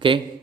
Oke,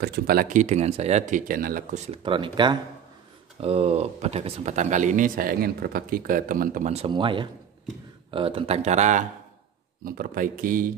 berjumpa lagi dengan saya di channel Agus Elektronika. Pada kesempatan kali ini saya ingin berbagi ke teman-teman semua ya tentang cara memperbaiki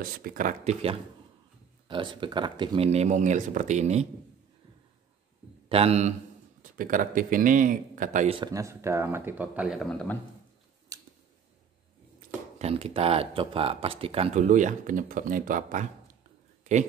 speaker aktif ya, speaker aktif mini mungil seperti ini. Dan speaker aktif ini kata usernya sudah mati total ya teman-teman. Dan kita coba pastikan dulu ya penyebabnya itu apa. Oke,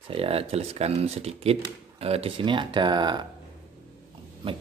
saya jelaskan sedikit. Di sini ada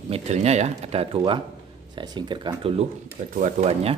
middle-nya ya, ada dua. Saya singkirkan dulu kedua-duanya.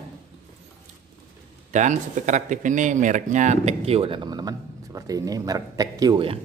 Dan speaker aktif ini mereknya Tekkyo ya teman-teman, seperti ini, merek Tekkyo ya.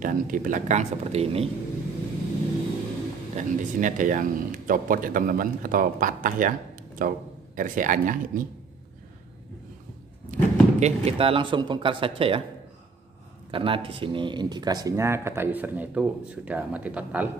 Dan di belakang seperti ini. Dan di sini ada yang copot ya teman-teman, atau patah ya, RCA-nya ini. Oke, kita langsung bongkar saja ya. Karena di sini indikasinya kata usernya itu sudah mati total.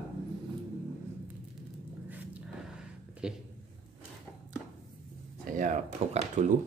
Oke. Saya buka dulu.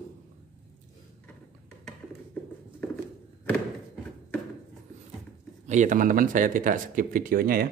Oh iya teman-teman, saya tidak skip videonya ya.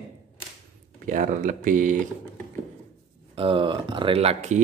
Biar lebih real lagi.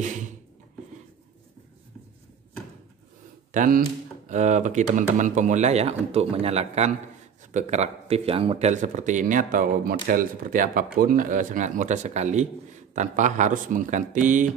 Dan bagi teman-teman pemula ya, untuk menyalakan speaker aktif yang model seperti ini atau model seperti apapun sangat mudah sekali, tanpa harus mengganti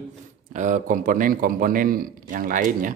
komponen-komponen yang lain ya.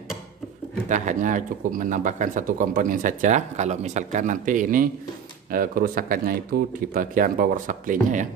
Kita hanya cukup menambahkan satu komponen saja. Kalau misalkan nanti ini kerusakannya itu di bagian power supply-nya ya,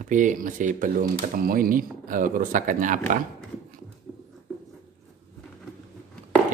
tapi masih belum ketemu ini kerusakannya apa.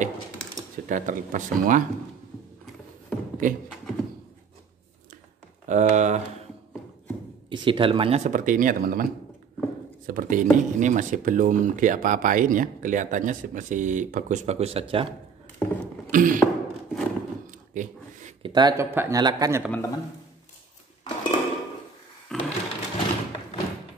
Oke, sudah terlepas semua. Oke, isi dalamannya seperti ini ya teman-teman, seperti ini masih belum diapa-apain ya, kelihatannya masih bagus-bagus saja. Oke, kita coba nyalakan ya teman-teman.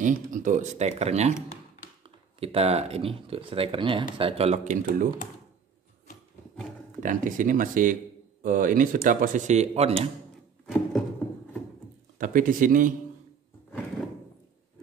Ini untuk stekernya, kita ini untuk stekernya ya, saya colokin dulu. Dan di sini masih ini sudah posisi on ya, tapi di sini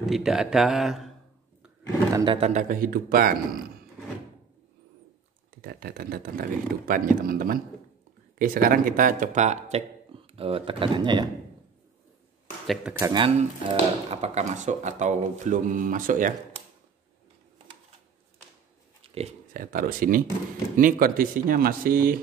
tidak ada tanda-tanda kehidupan, tidak ada tanda-tanda kehidupan ya teman-teman. Oke, sekarang kita coba cek tegangannya ya, cek tegangan apakah masuk atau belum masuk ya. Oke, saya taruh sini. Ini kondisinya masih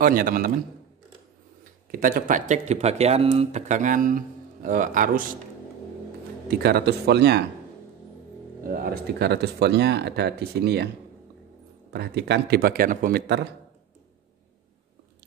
on ya teman-teman. Kita coba cek di bagian tegangan arus 300 voltnya. Arus 300 voltnya ada di sini ya. Perhatikan di bagian voltmeter.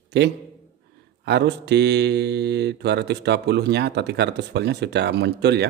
Oke, arus di 220-nya atau 300 voltnya sudah muncul ya.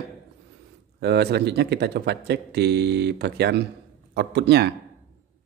Selanjutnya kita coba cek di bagian outputnya,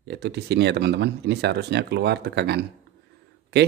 yaitu di sini ya teman-teman. Ini seharusnya keluar tegangan. Oke,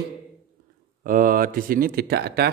di sini tidak ada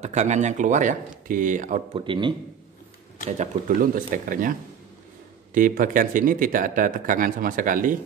tegangan yang keluar ya di output ini. Saya cabut dulu untuk stekernya. Di bagian sini tidak ada tegangan sama sekali.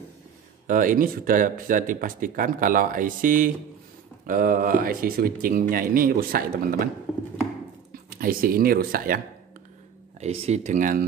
Ini sudah bisa dipastikan kalau IC switchingnya ini rusak ya teman-teman. IC ini rusak ya. IC dengan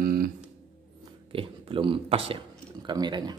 belum pas ya kameranya.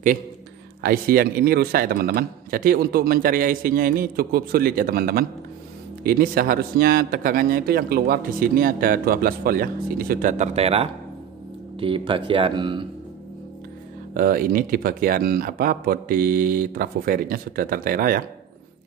Oke, IC yang ini rusak ya teman-teman. Jadi untuk mencari IC-nya ini cukup sulit ya teman-teman. Ini seharusnya tegangannya itu yang keluar di sini ada 12 volt ya. Sini sudah tertera di bagian ini, di bagian body trafo ferritnya sudah tertera ya.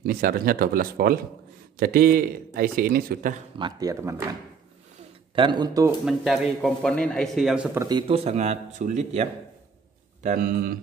Ini seharusnya 12 volt. Jadi IC ini sudah mati ya teman-teman. Dan untuk mencari komponen IC yang seperti itu sangat sulit ya. Dan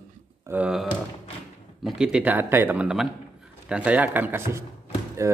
mungkin tidak ada ya teman-teman. Dan saya akan kasih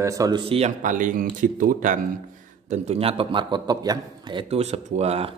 solusi yang paling jitu dan tentunya top marko top ya, yaitu sebuah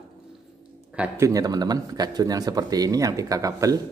gajun ya teman-teman. Gajun yang seperti ini yang 3 kabel.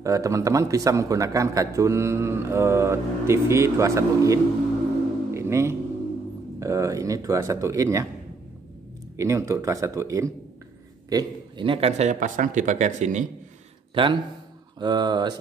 Teman-teman bisa menggunakan gajun TV 21 in. Ini 21 in ya. Ini untuk 21 in. Oke, ini akan saya pasang di bagian sini. Dan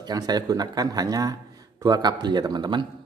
yang saya gunakan hanya 2 kabel ya teman-teman.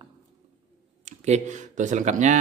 Oke, untuk selengkapnya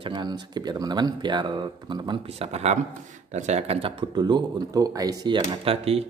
jangan skip ya teman-teman, biar teman-teman bisa paham. Dan saya akan cabut dulu untuk IC yang ada di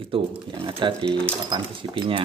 itu, yang ada di papan PCB-nya.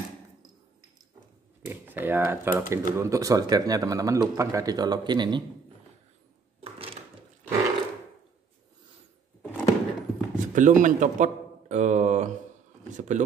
Oke, saya colokin dulu untuk soldernya teman-teman, lupa nggak dicolokin ini. Sebelum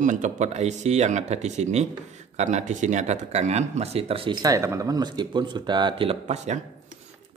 mencopot IC yang ada di sini, karena di sini ada tegangan masih tersisa ya teman-teman, meskipun sudah dilepas ya.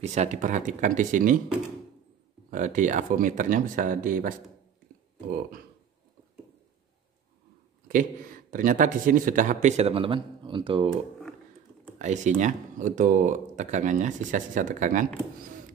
Bisa diperhatikan di sini di avometernya bisa Oke, ternyata di sini sudah habis ya teman-teman untuk IC-nya, untuk tegangannya, sisa-sisa tegangan.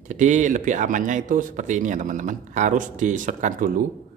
Jadi lebih amannya itu seperti ini ya teman-teman, harus di shortkan dulu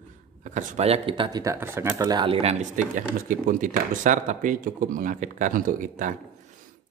agar supaya kita tidak tersengat oleh aliran listrik ya, meskipun tidak besar tapi cukup mengagetkan untuk kita.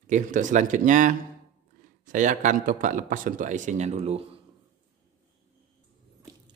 Oke, untuk selanjutnya saya akan coba lepas untuk IC-nya dulu.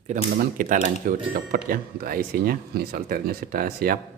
Oke teman-teman, kita lanjut copot ya untuk IC-nya. Ini soldernya sudah siap.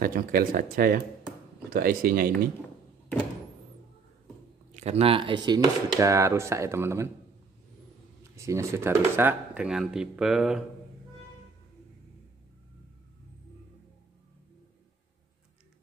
Kita congkel saja ya untuk IC-nya ini, karena IC ini sudah rusak ya teman-teman. IC-nya sudah rusak dengan tipe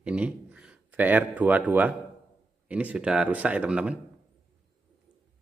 ini VR22. Ini sudah rusak ya teman-teman.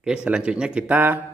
Oke, selanjutnya kita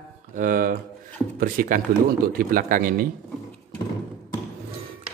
bersihkan dulu untuk di belakang ini.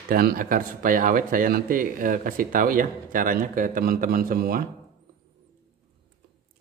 Dan agar supaya awet, saya nanti kasih tahu ya caranya ke teman-teman semua.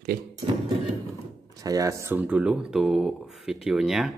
Oke, saya zoom dulu untuk videonya.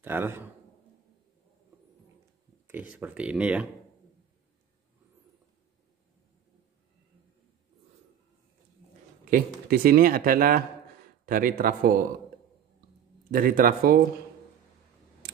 Bentar. Oke, seperti ini ya. Oke, di sini adalah dari trafo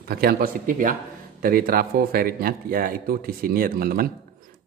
bagian positif ya, dari trafo feritnya, yaitu di sini ya teman-teman.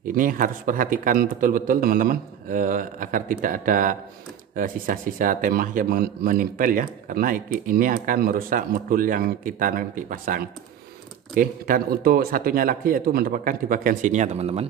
Ini harus perhatikan betul-betul teman-teman, agar tidak ada sisa-sisa temah yang menempel ya, karena ini akan merusak modul yang kita nanti pasang. Oke, dan untuk satunya lagi yaitu mendapatkan di bagian sini ya teman-teman.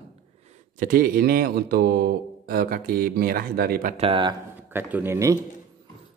Jadi ini untuk kaki merah daripada gacun ini,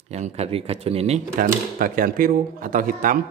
yang dari gacun ini, dan bagian biru atau hitam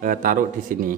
taruh di sini.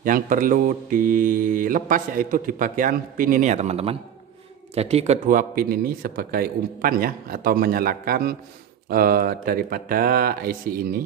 Yang perlu dilepas yaitu di bagian pin ini ya teman-teman. Jadi kedua pin ini sebagai umpan ya, atau menyalakan daripada IC ini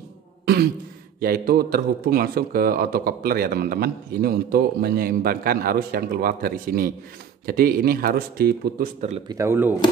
yaitu terhubung langsung ke autocoupler ya teman-teman. Ini untuk menyeimbangkan arus yang keluar dari sini. Jadi ini harus diputus terlebih dahulu.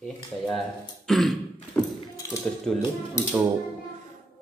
Oke, saya putus dulu untuk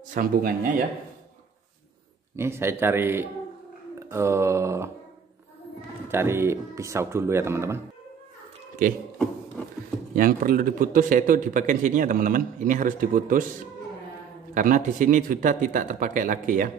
sambungannya ya. Ini saya cari pisau dulu ya teman-teman. Oke, yang perlu diputus yaitu di bagian sini ya teman-teman. Ini harus diputus karena di sini sudah tidak terpakai lagi ya.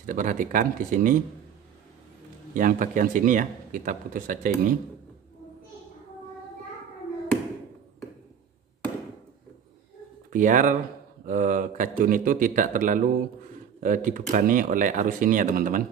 Sudah perhatikan di sini, yang bagian sini ya, kita putus saja ini. Biar gacun itu tidak terlalu dibebani oleh arus ini ya teman-teman.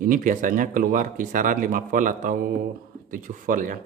Ini biasanya keluar kisaran 5 volt atau 7 volt ya.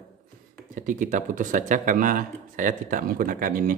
Jadi kita putus saja karena saya tidak menggunakan ini.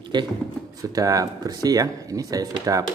Oke, sudah bersih ya. Ini saya sudah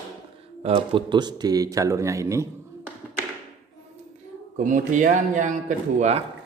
putus di jalurnya ini. Kemudian yang kedua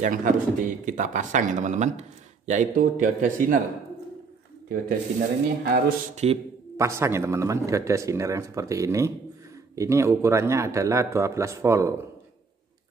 yang harus kita pasang ya teman-teman, yaitu dioda sinar. Dioda sinar ini harus dipasang ya teman-teman. Dioda sinar yang seperti ini ukurannya adalah 12 volt.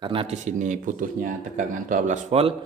Karena di sini butuhnya tegangan 12 volt,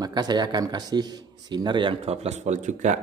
maka saya akan kasih sinar yang 12 volt juga.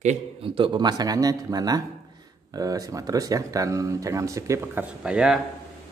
Oke, untuk pemasangannya gimana? simak terus ya, dan jangan skip agar supaya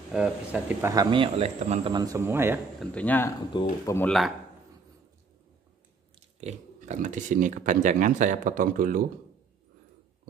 bisa dipahami oleh teman-teman semua ya, tentunya untuk pemula. Oke, karena di sini kepanjangan saya potong dulu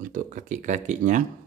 untuk kaki-kakinya.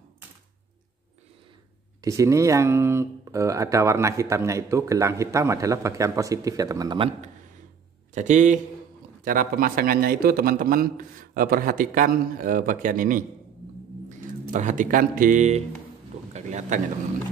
Di sini yang ada warna hitamnya itu, gelang hitam adalah bagian positif ya teman-teman. Jadi cara pemasangannya itu teman-teman perhatikan bagian ini. Perhatikan di nggak kelihatan ya teman-teman.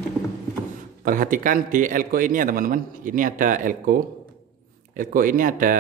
Perhatikan di elko ini ya teman-teman. Ini ada elko. Elko ini ada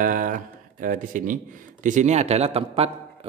di sini. Di sini adalah tempat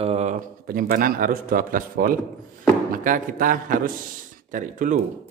penyimpanan arus 12 volt. Maka kita harus cari dulu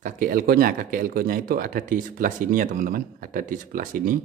kaki elko-nya. Kaki elko-nya itu ada di sebelah sini ya teman-teman. Ada di sebelah sini.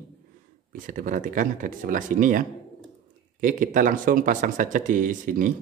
Bisa diperhatikan ada di sebelah sini ya. Oke, kita langsung pasang saja di sini.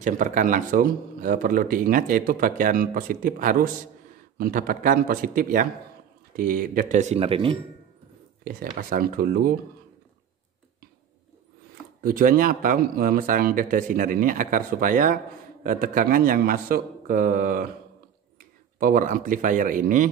Jemperkan langsung. Perlu diingat yaitu bagian positif harus mendapatkan positif ya di dada siner ini. Oke, saya pasang dulu. Tujuannya apa memasang dada siner ini? Agar supaya tegangan yang masuk ke power amplifier ini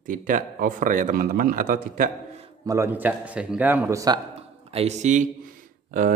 tidak over ya teman-teman, atau tidak melonjak sehingga merusak IC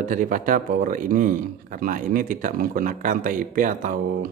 daripada power ini, karena ini tidak menggunakan TIP atau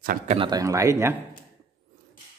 sangken atau yang lain ya.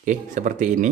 Oke, seperti ini.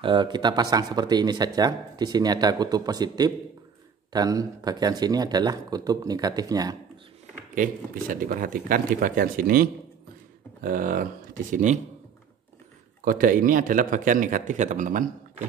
Kita pasang seperti ini saja. Di sini ada kutub positif dan bagian sini adalah kutub negatifnya. Oke, bisa diperhatikan di bagian sini. Di sini kode ini adalah bagian negatif ya teman-teman. Oke.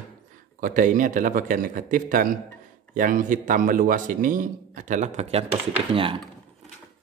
Kode ini adalah bagian negatif, dan yang hitam meluas ini adalah bagian positifnya.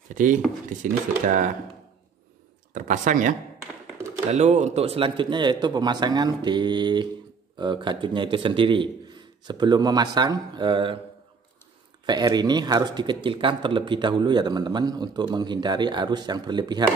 Jadi di sini sudah terpasang ya. Lalu untuk selanjutnya yaitu pemasangan di gajutnya itu sendiri. Sebelum memasang VR ini harus dikecilkan terlebih dahulu ya teman-teman, untuk menghindari arus yang berlebihan.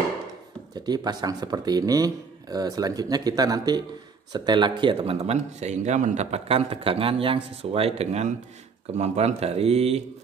Jadi pasang seperti ini. Selanjutnya kita nanti setel lagi ya teman-teman, sehingga mendapatkan tegangan yang sesuai dengan kemampuan dari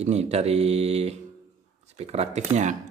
ini, dari speaker aktifnya.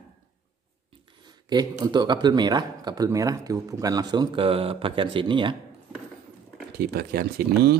Oke, untuk kabel merah dihubungkan langsung ke bagian sini ya. Di bagian sini,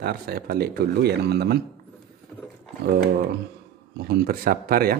ntar saya balik dulu ya teman-teman. Mohon bersabar ya,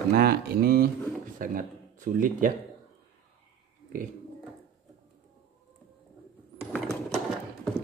karena ini sangat sulit ya.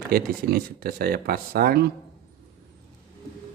Oke, di sini sudah saya pasang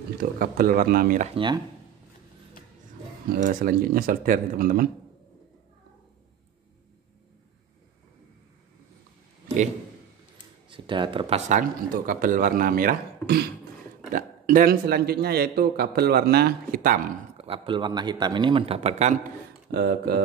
untuk kabel warna merahnya. Selanjutnya solder teman-teman. Oke, sudah terpasang untuk kabel warna merah. Dan selanjutnya yaitu kabel warna hitam. Kabel warna hitam ini mendapatkan ke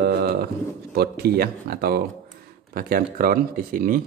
body ya, atau bagian ground di sini.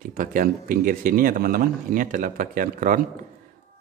Di bagian pinggir sini ya teman-teman, ini adalah bagian ground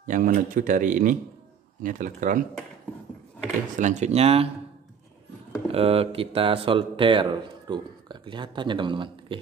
yang menuju dari ini. Ini adalah ground. Oke, selanjutnya kita solder. Tuh, gak kelihatan ya teman-teman. Oke.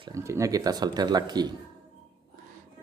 Selanjutnya kita solder lagi.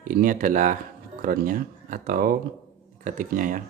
Ini adalah groundnya atau negatifnya ya.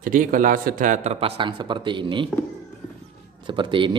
Jadi kalau sudah terpasang seperti ini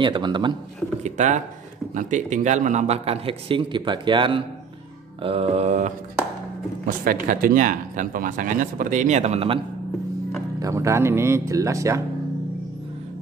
ya teman-teman, kita nanti tinggal menambahkan heatsink di bagian MOSFET gadunnya, dan pemasangannya seperti ini ya teman-teman. Mudah-mudahan ini jelas ya.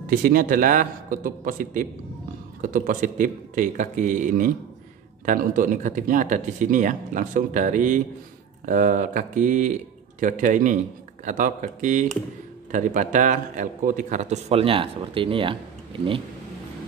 Di sini adalah kutub positif di kaki ini, dan untuk negatifnya ada di sini ya, langsung dari kaki dioda ini atau kaki daripada elko 300 voltnya seperti ini ya.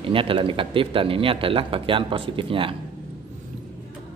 Ini adalah negatif dan ini adalah bagian positifnya.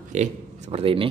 Oke, seperti ini.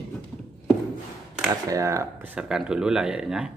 Ntar saya besarkan dulu layarnya.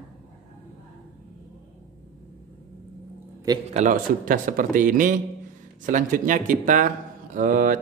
Oke, kalau sudah seperti ini, selanjutnya kita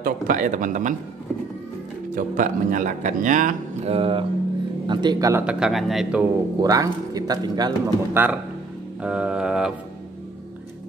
coba ya teman-teman. Coba menyalakannya. Nanti kalau tegangannya itu kurang, kita tinggal memutar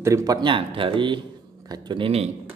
tripodnya dari gacun ini.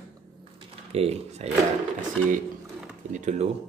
Oke, saya kasih ini dulu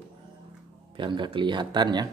biar nggak kelihatan ya.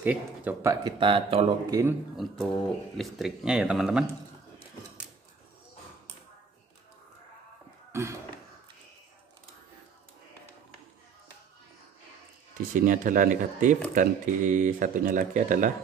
Oke, coba kita colokin untuk listriknya ya teman-teman. Di sini adalah negatif dan di satunya lagi adalah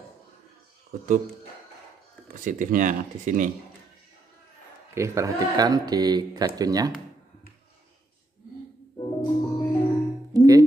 kutub positifnya di sini. Oke, perhatikan di gacunnya. Oke,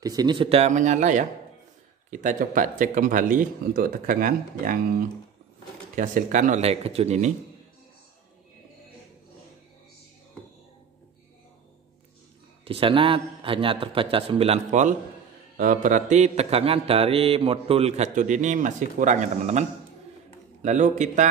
di sini sudah menyala ya. Kita coba cek kembali untuk tegangan yang dihasilkan oleh gacun ini. Di sana hanya terbaca 9 volt, berarti tegangan dari modul gacun ini masih kurang ya teman-teman. Lalu kita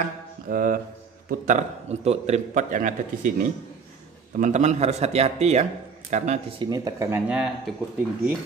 putar untuk tripod yang ada di sini. Teman-teman harus hati-hati ya, karena di sini tegangannya cukup tinggi.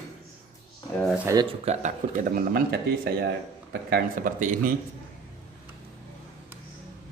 Saya juga takut ya teman-teman, jadi saya pegang seperti ini.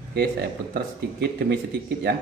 Oke, saya putar sedikit demi sedikit ya,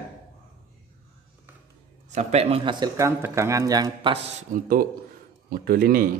sampai menghasilkan tegangan yang pas untuk modul ini.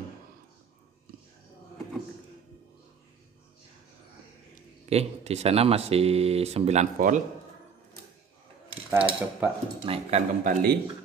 Oke, di sana masih 9 volt. Kita coba naikkan kembali.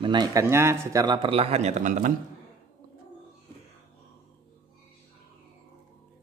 Menaikkannya secara perlahan ya teman-teman.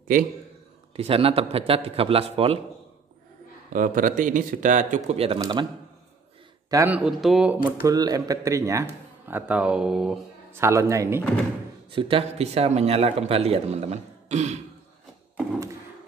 Oke, di sana terbaca 13 volt. Berarti ini sudah cukup ya teman-teman. Dan untuk modul MP3-nya atau salonnya ini sudah bisa menyala kembali ya teman-teman.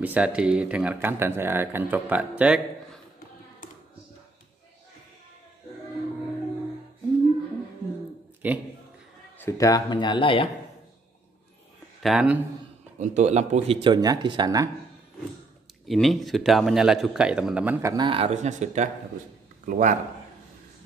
Bisa didengarkan dan saya akan coba cek. Oke, sudah menyala ya. Dan untuk lampu hijaunya di sana ini sudah menyala juga ya teman-teman, karena arusnya sudah harus keluar.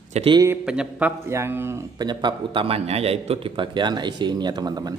Jadi penyebab utamanya yaitu di bagian IC ini ya teman-teman.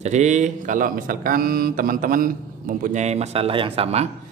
Jadi kalau misalkan teman-teman mempunyai masalah yang sama,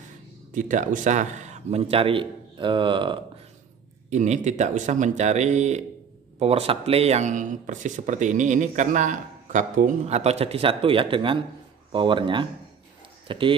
tidak usah mencari tidak usah mencari power supply yang persis seperti ini. Ini karena gabung atau jadi satu ya dengan powernya. Jadi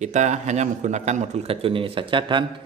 kita hanya menggunakan modul gacun ini saja, dan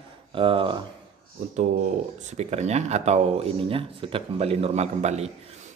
untuk speakernya atau ininya sudah kembali normal kembali.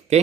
Oke,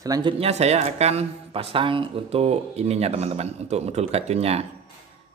selanjutnya saya akan pasang untuk ininya teman-teman, untuk modul gacunnya.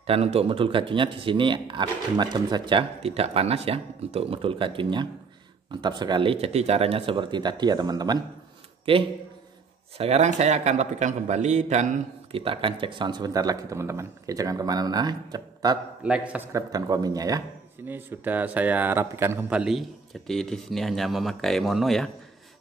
Dan untuk modul gacunnya di sini adem-adem saja, tidak panas ya untuk modul gacunnya. Mantap sekali. Jadi caranya seperti tadi ya teman-teman. Oke, sekarang saya akan rapikan kembali dan kita akan cek sound sebentar lagi teman-teman. Oke, jangan kemana-mana, cepat like, subscribe, dan komennya ya. Ini sudah saya rapikan kembali. Jadi di sini hanya memakai mono ya.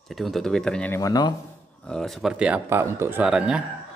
Jadi untuk tweeternya ini mono. Seperti apa untuk suaranya?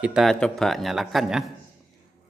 Kita coba nyalakan ya.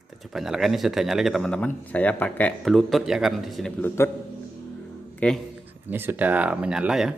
Kita coba nyalakan, ini sudah nyala ya teman-teman. Saya pakai Bluetooth ya, karena di sini Bluetooth. Oke, ini sudah menyala ya.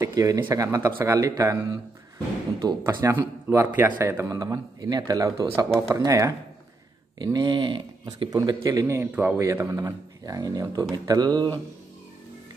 Tokyo ini sangat mantap sekali, dan untuk bassnya luar biasa ya teman-teman. Ini adalah untuk subwoofernya ya. Ini meskipun kecil, ini 2W ya teman-teman. Yang ini untuk middle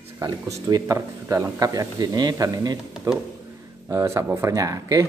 sekaligus tweeter sudah lengkap ya di sini, dan ini untuk subwoofernya. Oke.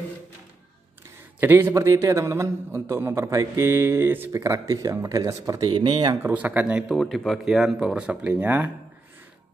Jadi seperti itu ya teman-teman, untuk memperbaiki speaker aktif yang modelnya seperti ini, yang kerusakannya itu di bagian power supply-nya,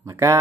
maka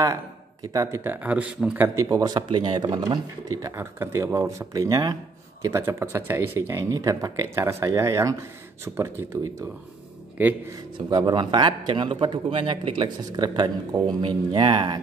kita tidak harus mengganti power supply-nya ya teman-teman, tidak harus ganti power supply-nya. Kita copot saja isinya ini dan pakai cara saya yang super jitu itu. Oke, semoga bermanfaat. Jangan lupa dukungannya, klik like, subscribe, dan komennya.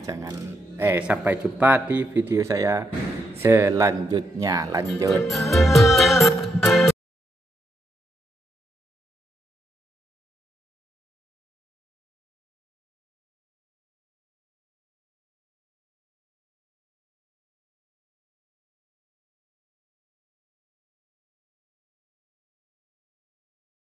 Sampai jumpa di video saya selanjutnya. Lanjut.